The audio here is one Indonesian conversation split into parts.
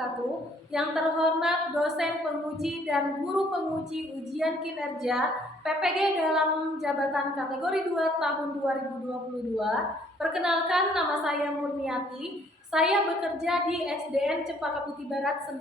wabarakatuh. Yang terhormat dosen penguji dan guru penguji ujian kinerja PPG dalam jabatan kategori 2 tahun 2022. Perkenalkan, nama saya Murniati. Saya bekerja di SDN Cempaka Putih Barat 19,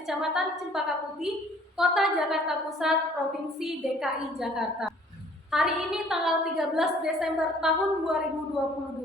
Kecamatan Cempaka Putih, Kota Jakarta Pusat, Provinsi DKI Jakarta. Hari ini tanggal 13 Desember tahun 2022,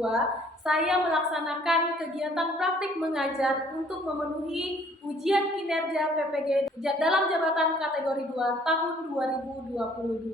saya melaksanakan kegiatan praktik mengajar untuk memenuhi ujian kinerja PPG dalam jabatan kategori 2 tahun 2022.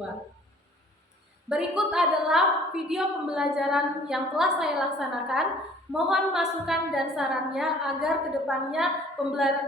Berikut adalah video pembelajaran yang telah saya laksanakan. Mohon masukan dan sarannya agar kedepannya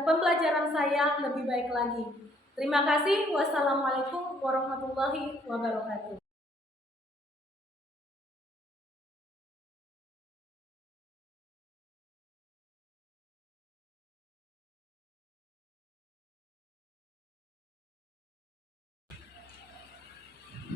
pembelajaran saya lebih baik lagi. Terima kasih. Wassalamualaikum warahmatullahi wabarakatuh.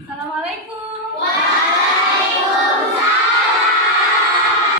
Assalamualaikum.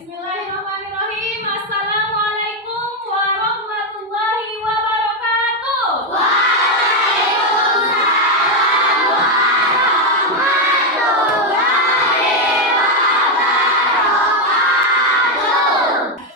Bismillahirrahmanirrahim. Assalamualaikum warahmatullahi wabarakatuh.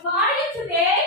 How are you today?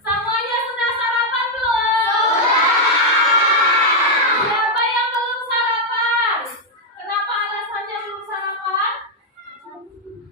Semuanya sudah sarapan belum? Siapa yang belum sarapan? Kenapa alasannya belum sarapan?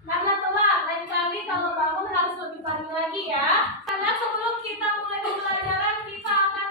Karena telat. Lain kali kalau bangun harus lebih pagi lagi ya. Karena sebelum kita mulai pembelajaran, kita akan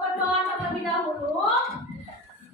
berdoa terlebih dahulu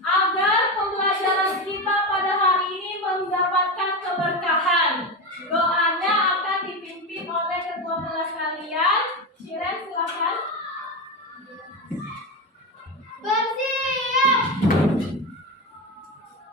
agar pembelajaran kita pada hari ini mendapatkan keberkahan. Doanya akan dipimpin oleh ketua kelas kalian. Shiren, silakan. Bersiap.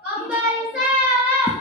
Kembali salam.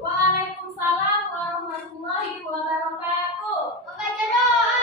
Waalaikumsalam warahmatullahi wabarakatuh. Membaca doa.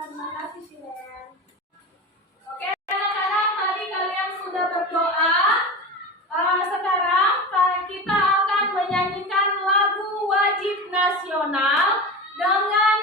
Terima kasih, Shiren. Oke, anak-anak, tadi kalian sudah berdoa. Sekarang kita akan menyanyikan lagu wajib nasional dengan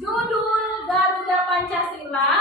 judul Garuda Pancasila.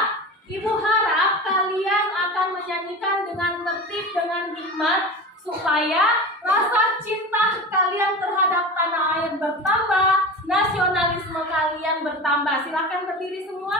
Ibu harap kalian akan menyanyikan dengan tertib, dengan hikmat, supaya rasa cinta kalian terhadap tanah air bertambah, nasionalisme kalian bertambah. Silakan berdiri semua.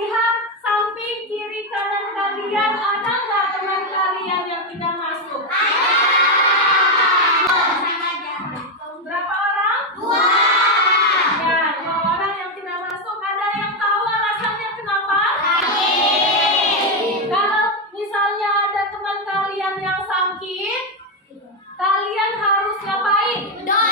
Lihat samping kiri kanan kalian, ada nggak teman kalian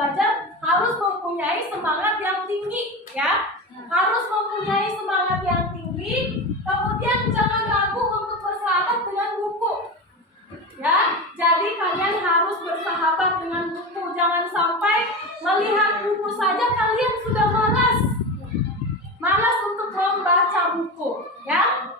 belajar harus mempunyai semangat yang tinggi, ya. Harus mempunyai semangat yang tinggi. Kemudian jangan ragu untuk bersahabat dengan buku. Ya, jadi kalian harus bersahabat dengan buku. Jangan sampai melihat buku saja kalian sudah malas untuk membaca buku, ya.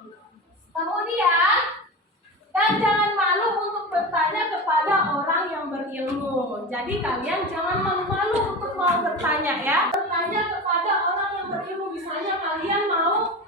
Kemudian, dan jangan malu untuk bertanya kepada orang yang berilmu. Jadi kalian jangan malu-malu untuk mau bertanya, ya. Bertanya kepada orang yang berilmu. Misalnya kalian mau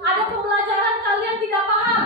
ada pembelajaran kalian tidak paham,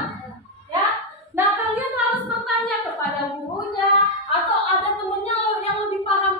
ya. Nah, kalian harus bertanya kepada gurunya atau ada temannya yang lebih paham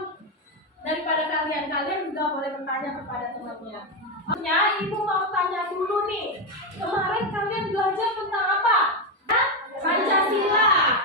daripada kalian. Kalian juga boleh bertanya kepada temannya. Makanya ibu mau tanya dulu nih, kemarin kalian belajar tentang apa? Hah? Pancasila.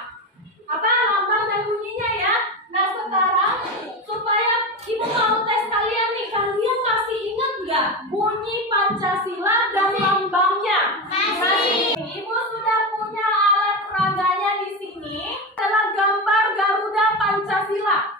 Apa lambang dan bunyinya, ya? Nah, sekarang supaya ibu mau tes kalian nih, kalian masih ingat nggak bunyi Pancasila dan lambangnya? Masih. Ibu sudah punya alat peraganya di sini. Adalah gambar Garuda Pancasila.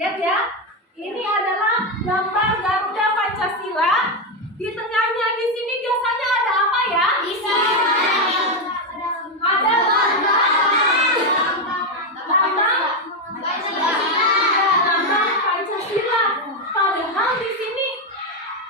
Lihat ya, ini adalah gambar Garuda Pancasila. Di tengahnya di sini biasanya ada apa ya? Ada lambang Pancasila. Padahal di sini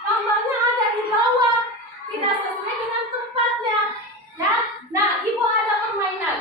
lambangnya ada di bawah, tidak sesuai dengan tempatnya. Ya, nah ibu ada permainan.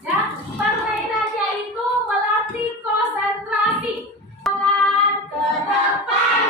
Ya, permainannya itu melatih konsentrasi. Tangan ke depan,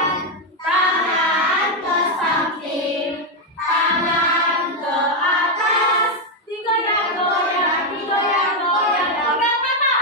tangan ke samping, tangan ke atas, digoyang-goyang, digoyang-goyang, pegang mata.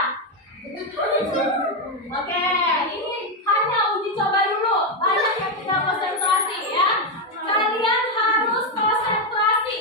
Oke, ini hanya uji coba dulu. Banyak yang tidak konsentrasi, ya. Kalian harus konsentrasi.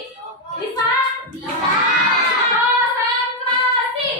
Bisa? Bisa. Konsentrasi.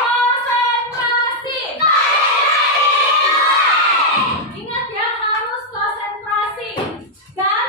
Konsentrasi. Ingat ya, harus konsentrasi dan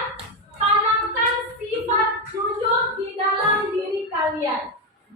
tanamkan sifat jujur di dalam diri kalian.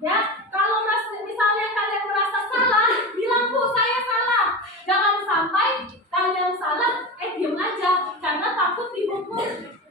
Ya, kalau misalnya kalian merasa salah, bilang Bu, saya salah. Jangan sampai kalian salah, diam aja karena takut dihukum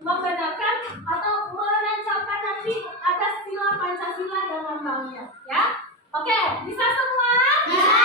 membedakan atau menancapkan nanti ada sila Pancasila dan lambangnya. Ya, oke, bisa semua? Bisa.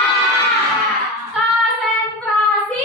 Konsentrasi.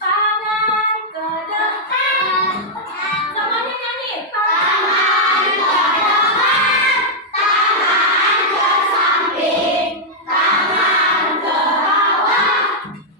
Tangan ke depan. Semuanya nyanyi. Tangan ke depan. Tangan ke samping. Tangan ke bawah.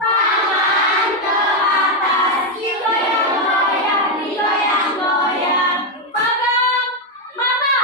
Tangan ke atas. Digoyang-goyang, digoyang-goyang. Pegang mata.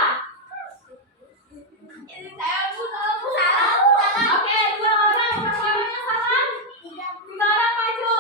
Oke, 2 orang, berapa salah? 3 orang maju.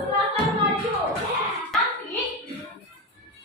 Silakan maju. Nanti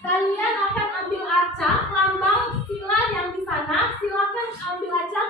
kalian akan ambil acak lambang sila yang di sana. Silakan ambil acak.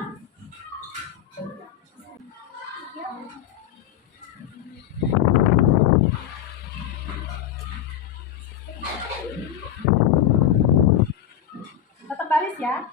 Tetap baris ya.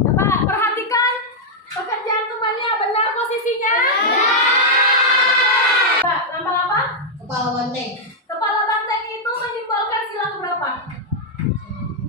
Coba perhatikan pekerjaan temannya, benar posisinya? Benar. Lambang apa? Kepala banteng. Kepala banteng itu menyimbolkan sila keberapa?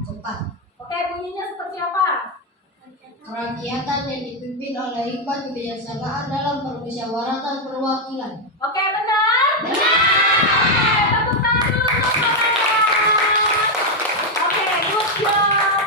Keempat. Oke, bunyinya seperti apa? Kerakyatan yang dipimpin oleh hikmat kebijaksanaan dalam permusyawaratan perwakilan. Oke, benar? Benar. Oke, tepuk tangan dulu untuk temannya. Oke, good job.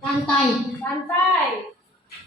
Rantai. Santai.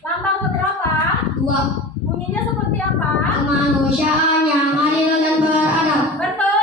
Lambang keberapa? 2. Bunyinya seperti apa? Kemanusiaan yang adil dan beradab. Betul?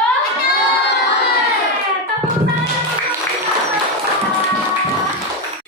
Oke, tepuk tangan untuk kita semua.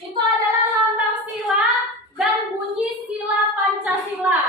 Itu adalah lambang sila dan bunyi sila Pancasila.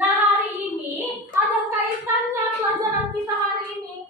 Nah, hari ini ada kaitannya pelajaran kita hari ini.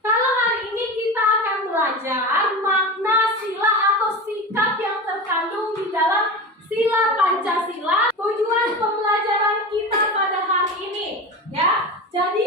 Kalau hari ini kita akan belajar makna sila atau sikap yang terkandung di dalam sila Pancasila. Tujuan pembelajaran kita pada hari ini, ya. Jadi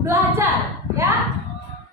belajar, ya.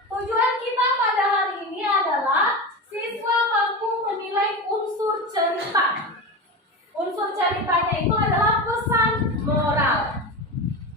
Tujuan kita pada hari ini adalah siswa mampu menilai unsur cerita. Unsur ceritanya itu adalah pesan moral.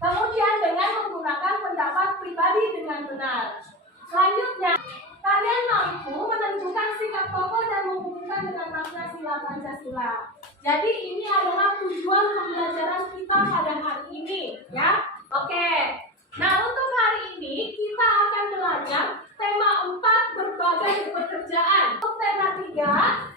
Kemudian dengan menggunakan pendapat pribadi dengan benar. Selanjutnya, kalian mampu menentukan sikap tokoh dan menghubungkan dengan makna sila Pancasila. Jadi ini adalah tujuan pembelajaran kita pada hari ini, ya. Oke. Nah, untuk hari ini kita akan belajar tema 4 berbagai pekerjaan. Untuk tema 3,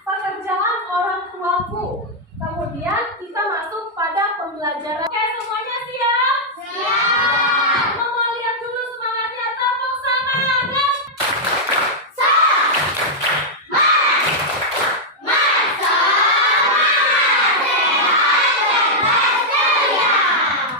pekerjaan orang tuaku. Kemudian kita masuk pada pembelajaran. Oke, semuanya siap? Siap. Mau lihat dulu semangatnya, tepuk semangat.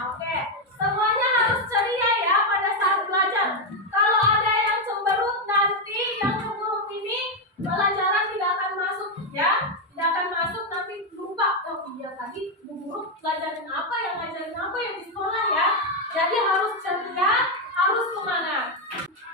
Oke, semuanya harus ceria ya pada saat belajar. Kalau ada yang cemberut nanti, yang cemberut ini pelajaran tidak akan masuk ya, tidak akan masuk nanti lupa. Oh iya tadi Bu Guru pelajarin apa yang ngajarin apa yang di sekolah ya. Jadi harus ceria, harus semangat.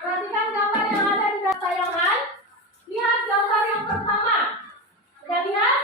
Perhatikan gambar yang ada di tayangan. Lihat gambar yang pertama. Sudah lihat?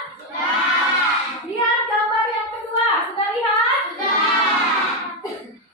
Lihat gambar yang kedua. Sudah lihat?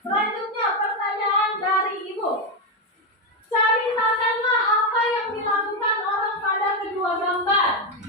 Selanjutnya pertanyaan dari Ibu. Ceritakanlah apa yang dilakukan orang pada kedua gambar.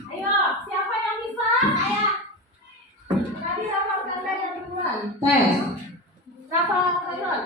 Ayo, siapa yang bisa? Saya. Tadi Rafa gambar yang kedua. Tes. Rafa Hedron.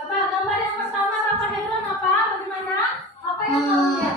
Apa gambar yang pertama Rafa Hedron apa? Bagaimana? Apa yang kamu lihat?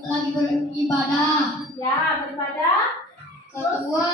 Lagi beribadah. Ya, beribadah. Kedua,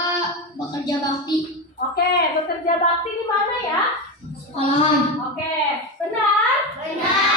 bekerja bakti. Oke, bekerja bakti di mana ya? Sekolahan. Oke, benar? Benar.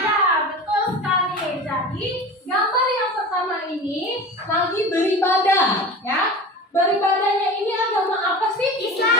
Ya, betul sekali. Jadi, gambar yang pertama ini lagi beribadah, ya. Beribadahnya ini agama apa sih? Islam.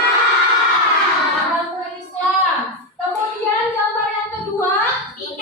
Agama Islam. Kemudian gambar yang kedua, ini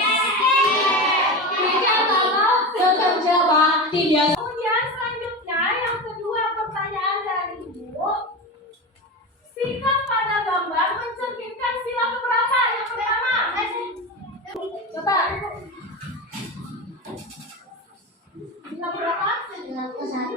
adalah bekerja bakti biasa. Kemudian selanjutnya yang kedua pertanyaan dari Ibu. Sikap pada gambar mencerminkan sila keberapa? Yang pertama. Coba. Sila berapa? Sila ke-1.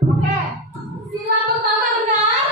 Oke. Sila pertama benar?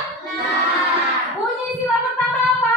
Bunyi sila pertama apa?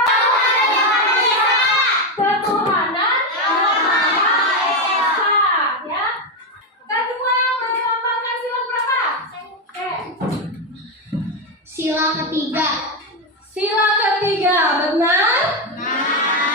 Ketuhanan Yang Maha Esa, ya. Kedua melambangkan sila berapa? Oke. Sila ketiga. Sila ketiga, benar?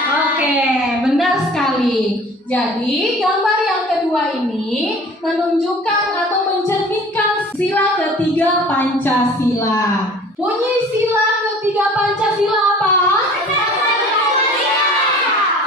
Oke, benar sekali. Jadi, gambar yang kedua ini menunjukkan atau mencerminkan sila ketiga Pancasila. Bunyi sila ketiga Pancasila apa?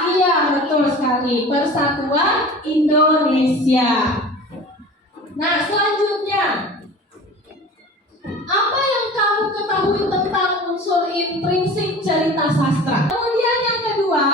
Iya, betul sekali. Persatuan Indonesia. Nah, selanjutnya. Apa yang kamu ketahui tentang unsur intrinsik cerita sastra? Kemudian yang kedua,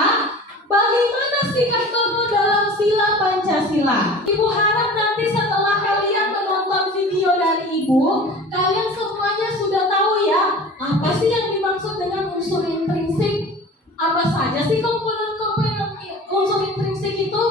bagaimana sikap tokoh dalam sila Pancasila? Ibu harap nanti setelah kalian menonton video dari Ibu, kalian semuanya sudah tahu ya, apa sih yang dimaksud dengan unsur intrinsik? Apa saja sih komponen-komponen unsur intrinsik itu?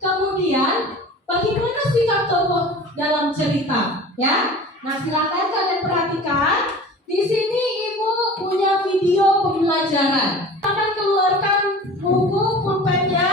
Kemudian, bagaimana sikap tokoh dalam cerita? Ya, nah silakan kalian perhatikan. Di sini Ibu punya video pembelajaran. Akan keluarkan buku pulpennya,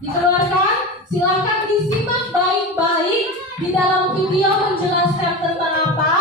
dikeluarkan. Silakan disimak baik-baik. Di dalam video menjelaskan tentang apa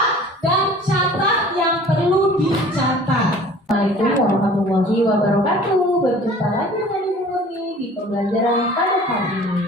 dan catat yang perlu dicatat. Assalamualaikum warahmatullahi wabarakatuh. Berjumpa lagi dengan Ibu Murni di pembelajaran pada hari ini.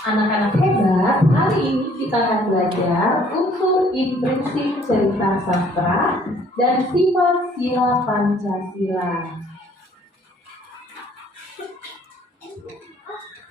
Anak-anak hebat, hari ini kita akan belajar unsur intrinsik cerita sastra dan sifat sila Pancasila.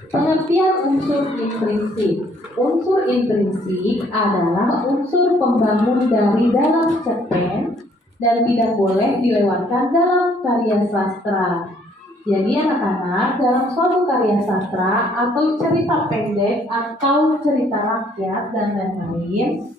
Pengertian unsur intrinsik. Unsur intrinsik adalah unsur pembangun dari dalam cerpen dan tidak boleh dilewatkan dalam karya sastra. Jadi anak-anak, dalam suatu karya sastra atau cerita pendek atau cerita rakyat dan lain-lain,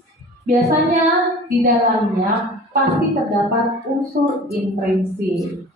biasanya di dalamnya pasti terdapat unsur intrinsik.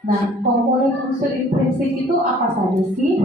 Nah, komponen unsur intrinsik itu apa saja sih?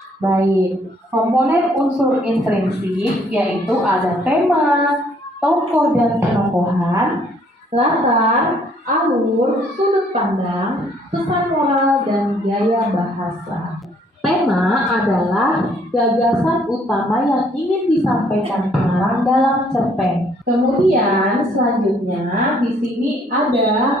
Baik, komponen unsur intrinsik yaitu ada tema, tokoh dan penokohan, latar, alur, sudut pandang, pesan moral, dan gaya bahasa. Tema adalah gagasan utama yang ingin disampaikan pengarang dalam cerpen. Kemudian selanjutnya di sini ada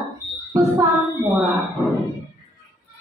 pesan moral.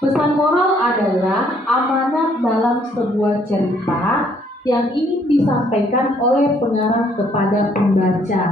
Pesan moral adalah amanat dalam sebuah cerita yang ingin disampaikan oleh pengarang kepada pembaca.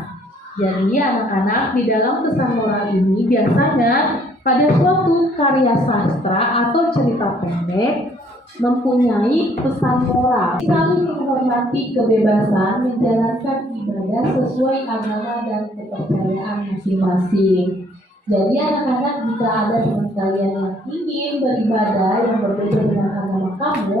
Jadi anak-anak, di dalam pesan moral ini biasanya pada suatu karya sastra atau cerita pendek mempunyai pesan moral. Saling menghormati kebebasan menjalankan ibadah sesuai agama dan kepercayaan masing-masing. Jadi anak-anak, jika ada teman kalian yang ingin beribadah yang berbeda dengan agama kamu,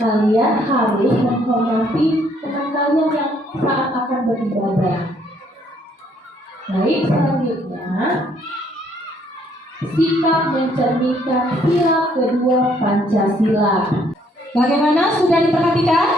kalian harus menghormati teman kalian yang saat akan beribadah. Baik, selanjutnya sikap mencerminkan sila kedua Pancasila. Bagaimana? Sudah diperhatikan?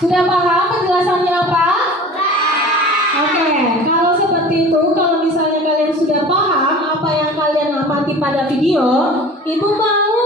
Sudah paham penjelasannya apa? Oke, kalau seperti itu, kalau misalnya kalian sudah paham apa yang kalian amati pada video, Ibu mau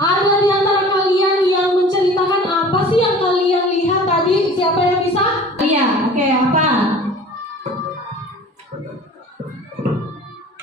ada di antara kalian yang menceritakan apa sih yang kalian lihat tadi? Siapa yang bisa? Iya, oke, apa?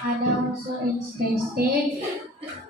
Ada unsur intrinsik,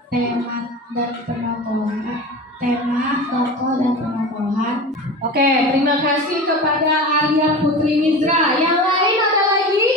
tema dan penokohan, tema, tokoh dan penokohan. Oke, terima kasih kepada Alia Putri Mizra. Yang lain ada lagi?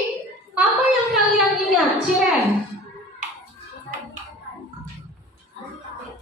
Apa yang kalian ingat, Ciren?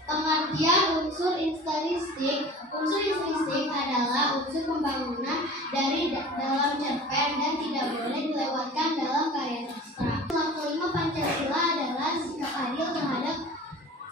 Pengertian unsur intrinsik. Unsur intrinsik adalah unsur pembangunan dari dalam cerpen dan tidak boleh dilewatkan dalam karya sastra. Yang kelima, Pancasila adalah sikap adil terhadap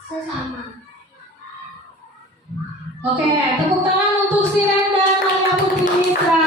sesama. Oke, tepuk tangan untuk Ciren dan Alia Putri Mizra.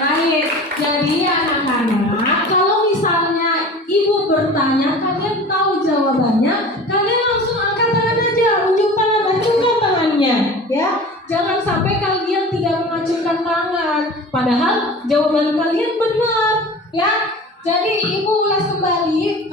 Baik, jadi anak-anak, kalau misalnya ibu bertanya, kalian tahu jawabannya, kalian langsung angkat tangan aja, unjuk tangan, acungkan tangannya, ya. Jangan sampai kalian tidak mengacungkan tangan, padahal jawaban kalian benar, ya. Jadi ibu ulas kembali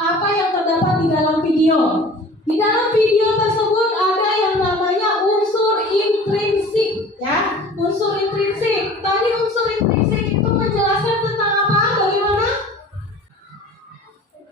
apa yang terdapat di dalam video. Di dalam video tersebut ada yang namanya unsur intrinsik, ya. Unsur intrinsik. Tadi unsur intrinsik itu menjelaskan tentang apa? Bagaimana?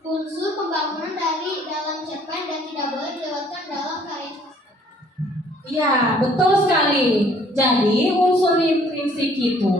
Unsur pembangunan dari dalam cerpen dan tidak boleh dilewatkan dalam karya sastra. Iya, betul sekali. Jadi unsur intrinsik itu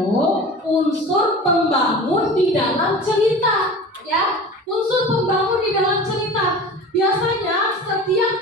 unsur pembangun di dalam cerita, ya. Unsur pembangun di dalam cerita. Biasanya setiap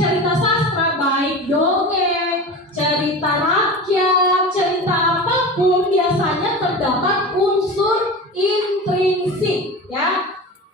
cerita sastra, baik dongeng, cerita rakyat, cerita apapun, biasanya terdapat unsur intrinsik, ya.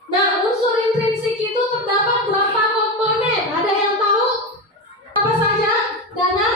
Nah, unsur intrinsik itu terdapat berapa komponen? Ada yang tahu? Apa saja? Dana?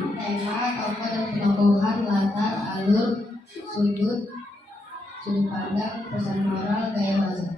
Tema, tokoh dan penokohan, latar, alur, sudut pandang, pesan moral, gaya bahasa.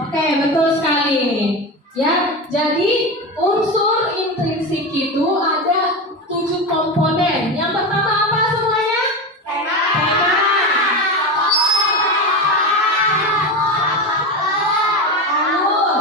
Oke, betul sekali. Ya, jadi unsur intrinsik itu ada 7 komponen. Yang pertama apa semuanya? Tema. Alur.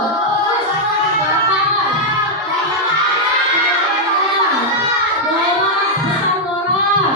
Pesan moral.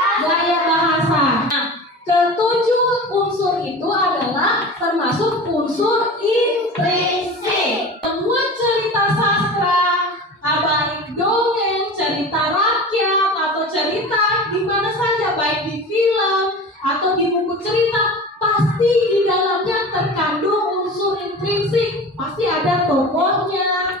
Gaya bahasa. Nah, ketujuh unsur itu adalah termasuk unsur intrinsik. Semua cerita sastra, baik dongeng, cerita rakyat, atau cerita di mana saja, baik di film atau di buku cerita, pasti di dalamnya terkandung unsur intrinsik. Pasti ada tokohnya,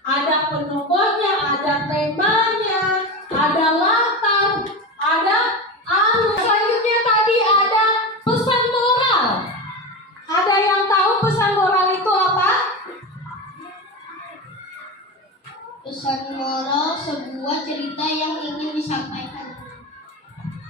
ada penokohnya, ada temanya, ada latar, ada alur. Selanjutnya tadi ada pesan moral. Ada yang tahu pesan moral itu apa? Pesan moral sebuah cerita yang ingin disampaikan.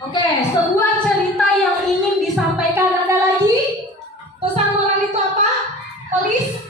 Oke, sebuah cerita yang ingin disampaikan. Ada lagi? Pesan moral itu apa? Polis?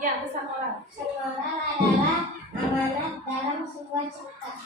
Ya, pesan moral. Moral adalah amanat dalam sebuah cerita.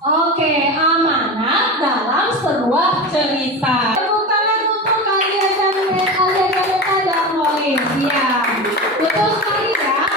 Oke, amanat dalam sebuah cerita. Tepuk tangan untuk kalian dan polis. Ya, betul sekali ya.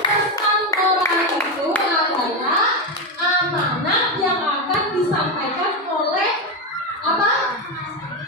Pesan moral itu adalah amanat yang akan disampaikan oleh apa?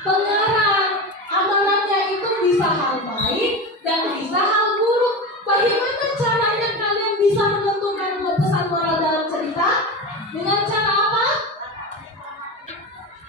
Pengarang. Amanatnya itu bisa hal baik dan bisa hal buruk. Bagaimana caranya kalian bisa menentukan pesan moral dalam cerita? Dengan cara apa?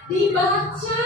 Dibaca.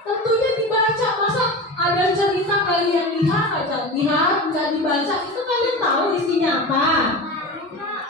Tentunya dibaca. Masa ada cerita kalian lihat aja, nggak dibaca, itu kalian tahu isinya apa?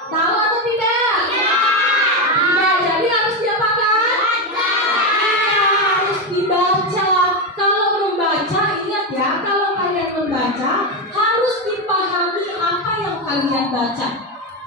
Tahu atau tidak? Ya, jadi harus diapakan? Harus dibaca. Kalau membaca, ingat ya, kalau kalian membaca harus dipahami apa yang kalian baca.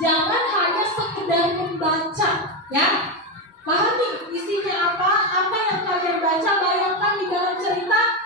Jangan hanya sekedar membaca, ya. Pahami isinya apa yang kalian baca. Bayangkan di dalam cerita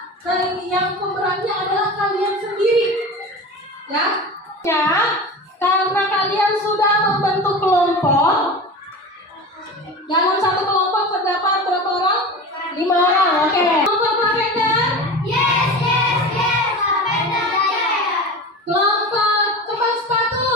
yang pemerannya adalah kalian sendiri, ya. Karena kalian sudah membentuk kelompok. Dalam satu kelompok terdapat berapa orang? 5 orang. Oke. Kelompok lavender? Yes, lavender. Kelompok kembang sepatu?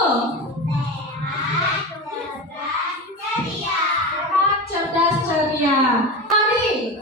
Cerdas ceria. Hari?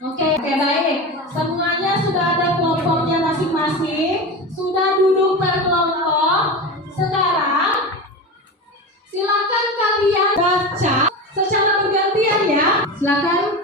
Oke, baik. Semuanya sudah ada kelompoknya masing-masing. Sudah duduk berkelompok. Sekarang silakan kalian baca secara bergantian ya. Silakan.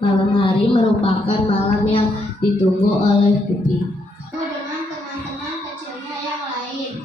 Malam hari merupakan malam yang ditunggu oleh Kupi. Dengan teman-teman kecilnya yang lain.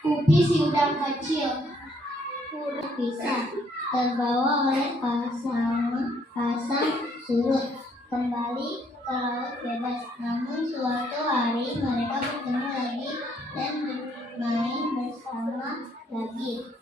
Kupi si udang kecil. Bisa terbawa oleh pasang surut kembali ke laut bebas. Namun suatu hari mereka bertemu lagi dan bermain bersama lagi.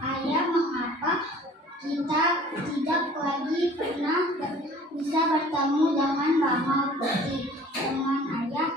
Ayah, mengapa kita tidak lagi pernah bisa bertemu dengan Mama Putih? Dengan ayah,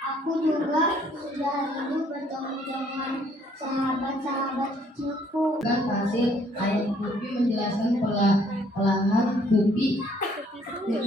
aku juga sudah rindu bertemu dengan sahabat-sahabat kecilku. Bukan pasir, ayah Kupi menjelaskan perlahan. Kupi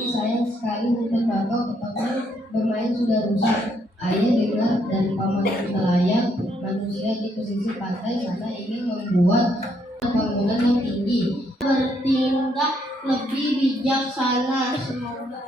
sayang sekali hutan bakau tetapi bermain sudah rusak. Ayah dengar dari paman nelayan manusia di pesisir pantai sana ingin membuat bangunan yang tinggi. Bertindak lebih bijaksana. Semoga.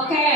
Oke.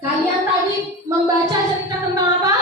Kalian tadi membaca cerita tentang apa?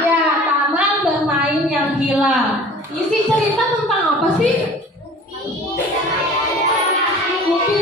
Ya, taman bermain yang hilang. Isi cerita tentang apa sih? Kupi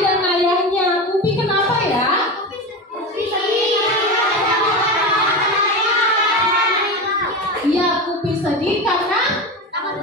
dan ayahnya. Kupi kenapa ya? Iya, Kupi sedih karena taman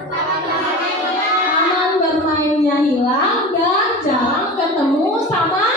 bermainnya hilang dan jarang ketemu sama.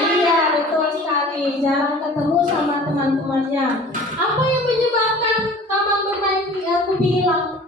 Iya, betul sekali. Jarang ketemu sama teman-temannya. Apa yang menyebabkan taman bermain Kupi hilang?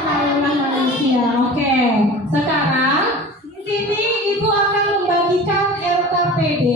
Karena manusia. Oke. Sekarang di sini Ibu akan membagikan RKPD.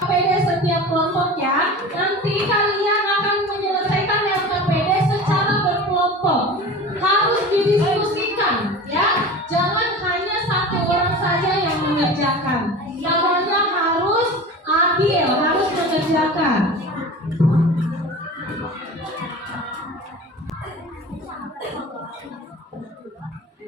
RKPD setiap kelompok ya. Nanti kalian akan menyelesaikan RKPD secara berkelompok. Harus didiskusikan ya. Jangan hanya satu orang saja yang mengerjakan. Semuanya harus adil, harus mengerjakan.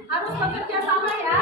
Harus bekerja sama ya.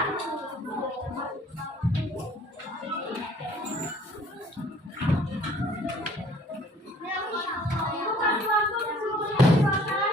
Bukan langsung semuanya silakan.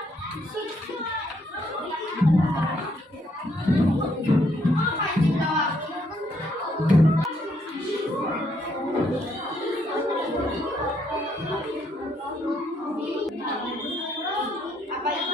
Apa yang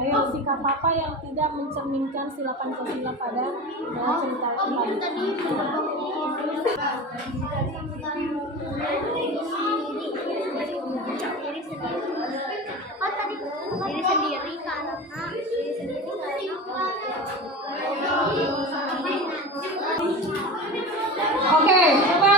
Ayo, sikap apa yang tidak mencerminkan sila Pancasila pada dalam cerita ini? Diri sendiri karena Oke,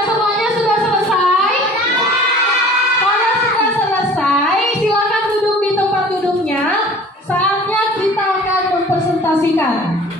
semuanya sudah selesai? Kalau sudah selesai, silakan duduk di tempat duduknya. Saatnya kita akan mempresentasikan.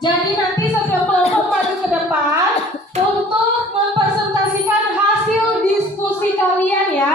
Jadi nanti setiap kelompok maju ke depan untuk mempresentasikan hasil diskusi kalian ya.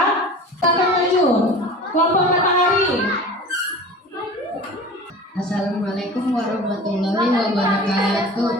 Akan maju. Kelompok Matahari. Assalamualaikum warahmatullahi wabarakatuh.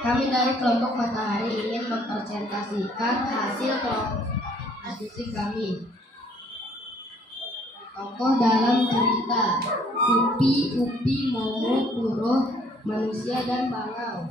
Kami dari kelompok Matahari ingin mempresentasikan hasil kelompok diskusi kami. Tokoh dalam cerita: Upi, Momo, Kuro, manusia dan bangau.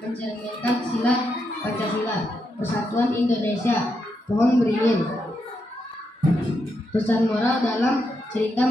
Mencerminkan sila Pancasila, Persatuan Indonesia, pohon beringin. Pesan moral dalam cerita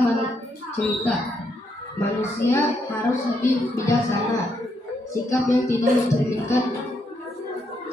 manusia harus lebih bijaksana. Sikap yang tidak mencerminkan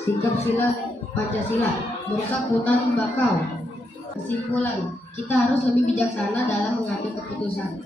sikap sila Pancasila, merusak hutan bakau. Kesimpulan, kita harus lebih bijaksana dalam mengambil keputusan.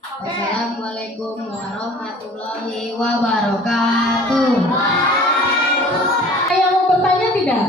Wassalamualaikum warahmatullahi wabarakatuh. Ada yang mau bertanya tidak?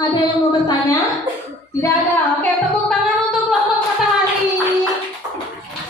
Ada yang mau bertanya? Tidak ada. Oke, tepuk tangan untuk kelompok Matahari.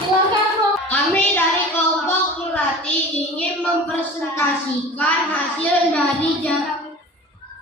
Silakan. Kami dari kelompok Melati ingin mempresentasikan hasil dari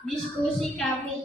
diskusi kami.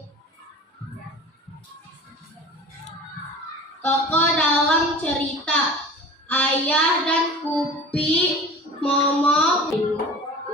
Tokoh dalam cerita: Ayah dan Kupi, Momo.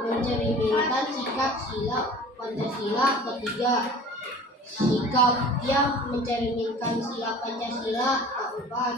Mencerminkan sikap sila Pancasila. Ketiga, sikap yang mencerminkan sila Pancasila. Keempat,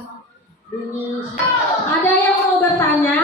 bunyi. Ada yang mau bertanya?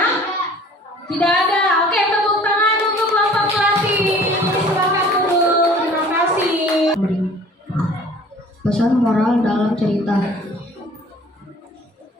Tidak ada. Oke, tepuk tangan untuk kelompok Melati. Silakan turun. Terima kasih. Pesan moral dalam cerita: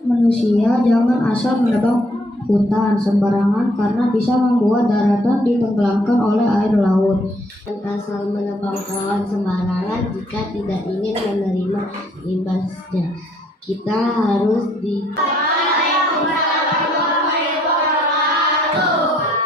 manusia jangan asal menebang hutan sembarangan karena bisa membuat daratan ditenggelamkan oleh air laut. Asal menebang pohon sembarangan jika tidak ingin menerima imbasnya. Kita harus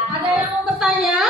Ada yang mau bertanya?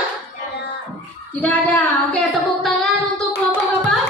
Tidak ada. Oke, tepuk tangan untuk kelompok apa?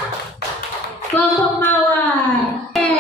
Kelompok Mawar. Oke,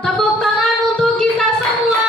tepuk tangan untuk kita semua.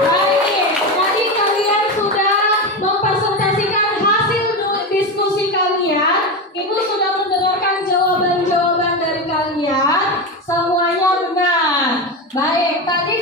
Baik, tadi kalian sudah mempresentasikan hasil diskusi kalian. Ibu sudah mendengarkan jawaban-jawaban dari kalian. Semuanya benar. Baik, tadi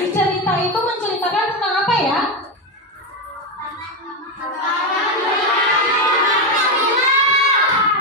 di cerita itu menceritakan tentang apa ya?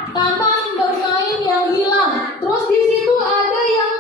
Taman bermain yang hilang. Terus di situ ada yang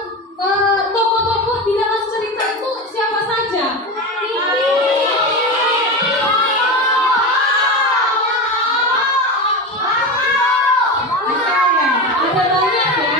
tokoh-tokoh di dalam cerita itu siapa saja? Ada banyak ya.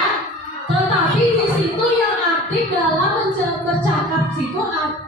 Tetapi di situ yang aktif dalam bercakap situ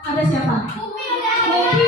ada siapa? Kupi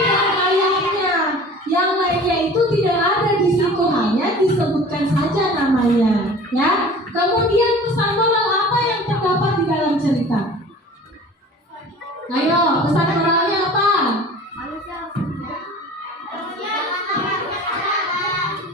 dan ayahnya. Yang lainnya itu tidak ada di situ, hanya disebutkan saja namanya. Ya. Kemudian pesan moral apa yang terdapat di dalam cerita? Ayo, pesan moralnya apa?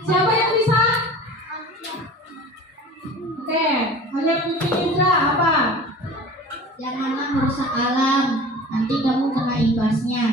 Siapa yang bisa? Oke, hanya Kupi Indra apa? Janganlah merusak alam, nanti kamu kena imbasnya.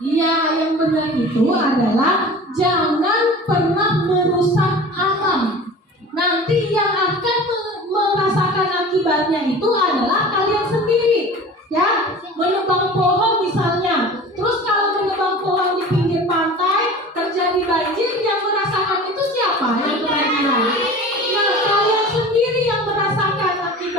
Iya, yang benar itu adalah jangan pernah merusak alam. Nanti yang akan merasakan akibatnya itu adalah kalian sendiri. Ya, menebang pohon misalnya. Terus kalau menebang pohon di pinggir pantai terjadi banjir, yang merasakan itu siapa? Yang kebanjiran.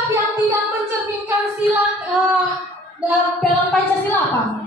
sikap yang tidak mencerminkan sila dalam Pancasila apa?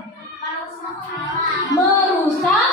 Merusak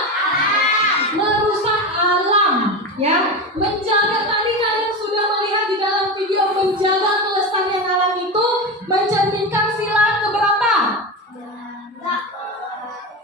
alam, ya. Menjaga, tadi kalian sudah melihat di dalam video, menjaga kelestarian alam itu mencerminkan sila keberapa?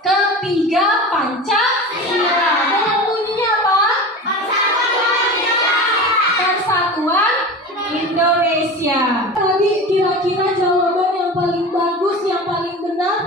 Ketiga Pancasila. Dengan bunyinya apa? Persatuan Indonesia. Tadi kira-kira jawaban yang paling bagus, yang paling benar?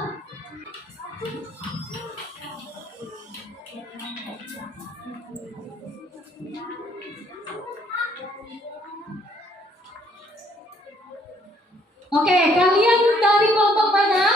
Oke, kalian dari kelompok mana?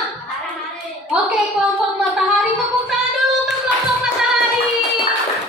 Oke, kelompok matahari. Tepuk tangan dulu untuk kelompok matahari.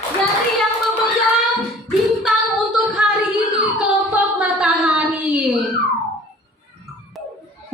Jadi yang memegang bintang untuk hari ini kelompok matahari.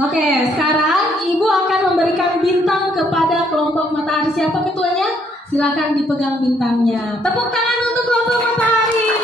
Oke, sekarang Ibu akan memberikan bintang kepada kelompok matahari. Siapa ketuanya? Silakan dipegang bintangnya. Tepuk tangan untuk kelompok matahari.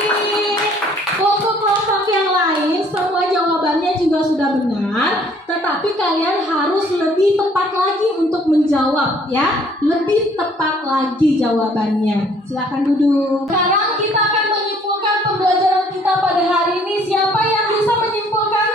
Kelompok-kelompok yang lain semua jawabannya juga sudah benar, tetapi kalian harus lebih tepat lagi untuk menjawab, ya. Lebih tepat lagi jawabannya. Silakan duduk. Sekarang kita akan menyimpulkan pembelajaran kita pada hari ini. Siapa yang bisa menyimpulkan?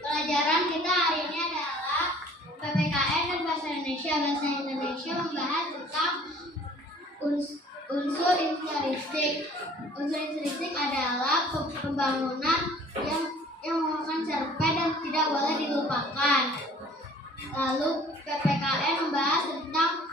Pelajaran kita hari ini adalah PPKN dan Bahasa Indonesia. Bahasa Indonesia membahas tentang unsur intrinsik. Unsur intrinsik adalah pembangunan yang memakan cerpen dan tidak boleh dilupakan. Lalu PPKN membahas tentang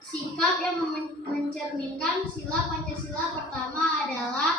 sikap yang mencerminkan sila Pancasila. Pertama adalah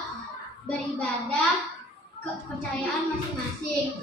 beribadah, kepercayaan masing-masing.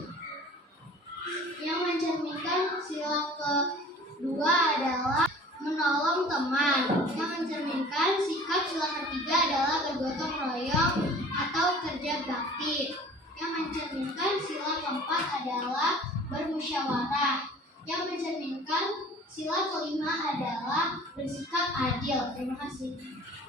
Yang mencerminkan sila kedua adalah menolong teman. Yang mencerminkan sikap sila ketiga adalah bergotong royong atau kerja bakti. Yang mencerminkan sila keempat adalah bermusyawarah. Yang mencerminkan sila kelima adalah bersikap adil. Terima kasih.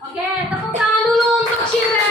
Oke, tepuk tangan dulu untuk Shiren.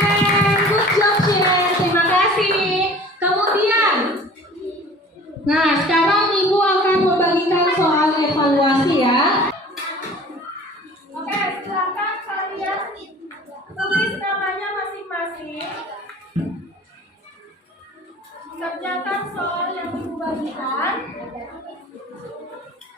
Good job Shiren. Terima kasih. Kemudian, nah sekarang Ibu akan membagikan soal evaluasi, ya. Oke, silakan kalian tulis namanya masing-masing. Kerjakan soal yang Ibu bagikan.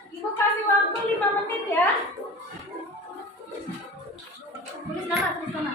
Ibu kasih waktu 5 menit, ya. Tulis nama.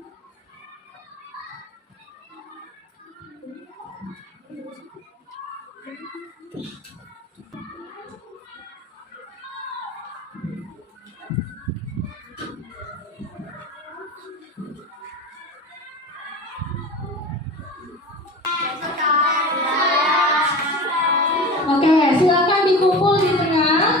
Oke, silakan dikumpul di tengah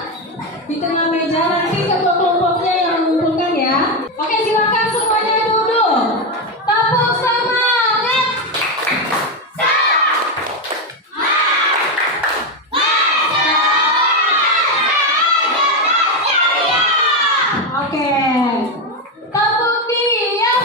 meja, nanti kelompok-kelompoknya yang mengumpulkan, ya. Oke, silakan semuanya duduk. Tepuk semangat. Oke. Tepuk diam.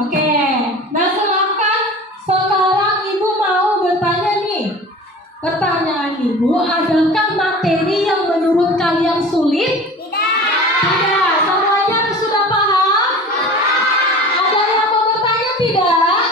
Oke, nah sekarang Ibu mau bertanya nih. Pertanyaan Ibu, adakah materi yang menurut kalian sulit? Tidak. Semuanya sudah paham? Ada yang mau bertanya tidak?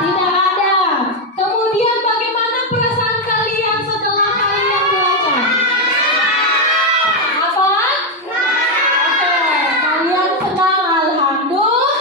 Tidak ada. Kemudian bagaimana perasaan kalian setelah kalian belajar? Apa? Oke, kalian senang, alhamdulillah.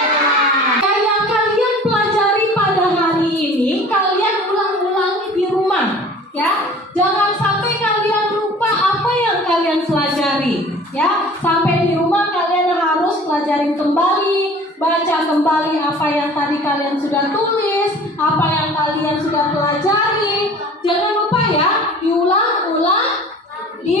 Yang kalian pelajari pada hari ini, kalian ulang-ulangi di rumah, ya. Jangan sampai kalian lupa apa yang kalian pelajari, ya. Sampai di rumah kalian harus pelajarin kembali, baca kembali apa yang tadi kalian sudah tulis, apa yang kalian sudah pelajari. Jangan lupa, ya, diulang-ulangi,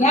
ya.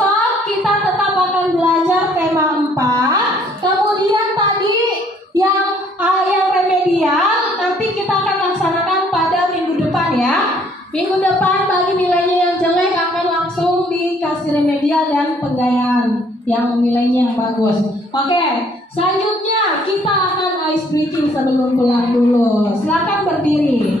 Minggu depan bagi nilainya yang jelek akan langsung dikasih remedial dan penggayaan yang nilainya yang bagus. Oke, selanjutnya kita akan ice breaking sebelum pulang dulu. Silakan berdiri.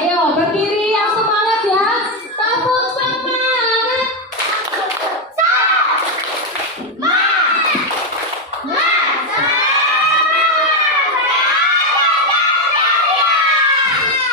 Ayo berdiri yang semangat ya. Tepuk semangat.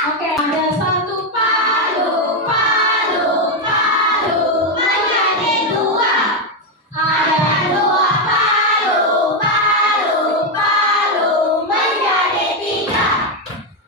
Oke, ada satu palu, palu, palu menjadi dua. Ada dua palu, palu, palu menjadi tiga.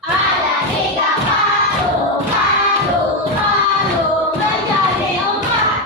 Ada tiga palu, palu, palu menjadi empat.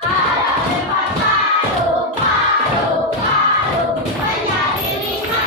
Ada empat palu, palu, palu menjadi lima.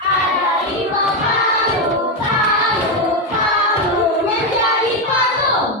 Ada lima palu, palu, palu menjadi patung.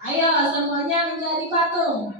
Ayo semuanya menjadi patung.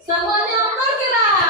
Semuanya bergerak.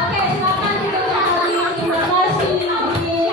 Oke, silakan duduk kembali. Terima kasih.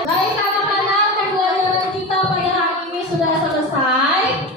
Baik anak-anak, pembelajaran kita pada hari ini sudah selesai.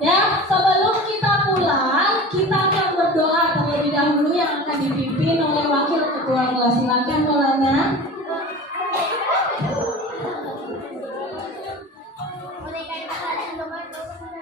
Ya, sebelum kita pulang, kita akan berdoa terlebih dahulu yang akan dipimpin oleh wakil ketua kelas. Silakan Maulana.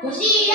Musik.